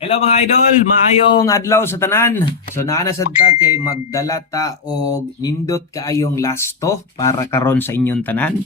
Hello mga idol, maayong adlaw sa tanan. So naanasad ta kay magdala ta og nindot kaayong lasto para karon sa inyong tanan.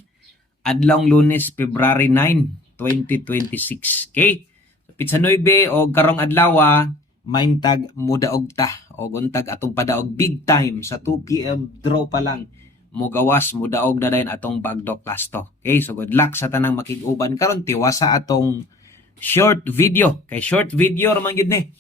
Adlawng Lunes, February 9, 2026. Okay? Pizza 9 og karong adlaw maintag mudaog ta og untag atong padaog big time sa 2 PM draw pa lang. Mugawas mudaog na dayon atong bagdok lasto. Okay? So good luck sa tanang makig-uban karon tiwasa atong short video. Kay short video raman gyud ni.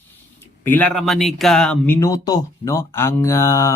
Pila raman ni ka minuto no ang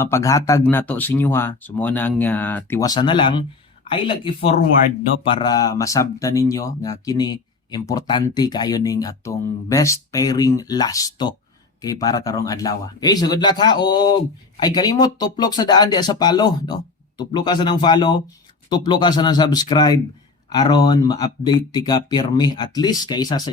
paghatag nato sa inyo ha. Sumo nang tiwasan na lang ay lagi forward no para masabtan ninyo nga kini importante kayo ning atong best pairing lasto kay para karong adlaw. Okay, so good luck ha og ay kalimot tuplok sa daan di sa follow no. Tuplok ka sa nang follow, tuplok ka sa nang subscribe aron ma-update ti ka pirmi at least kaysa sa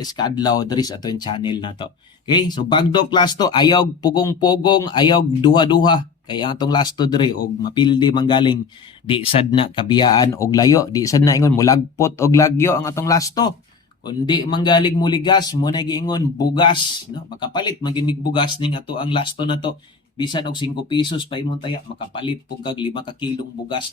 iskadlaw diri sa aton channel na to. Okay? So bagdo class to ayaw pugong-pugong, ayaw duha-duha kay ang atong last to diri og mapildi manggaling di sad na kabiyaan og layo, di sad na ingon mulagpot og lagyo ang atong last to. Kundi manggaling muligas mo na giingon bugas no makapalit maginig bugas ning ato ang lasto na to bisan og 5 pesos pa imong taya makapalit pug kag 5 ka kilong bugas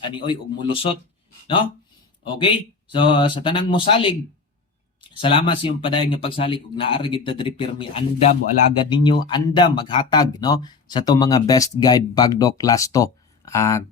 ani oy og mulusot no. Okay? So sa tanang mosalig, salamat sa iyong padayon nga pagsalig ug naara gid ta diri pirmi anda mo alagad ninyo, anda maghatag no sa to mga best guide bagdok lasto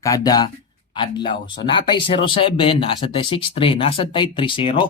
kada adlaw. So natay 07, nasa tay 63, nasa tay 30.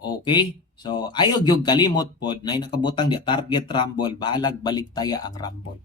Okay? So ayo gyud kalimot pod nay nakabutang di target rumble, bahalag balik taya ang rumble.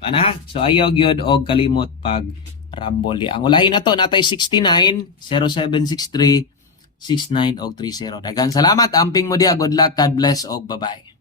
Ana? So ayaw gyud og kalimot pag rumble. Ang ulahin na to natay 69, 0763, 69 og 30. Daghang salamat amping mo dia. Good luck, God bless og bye-bye.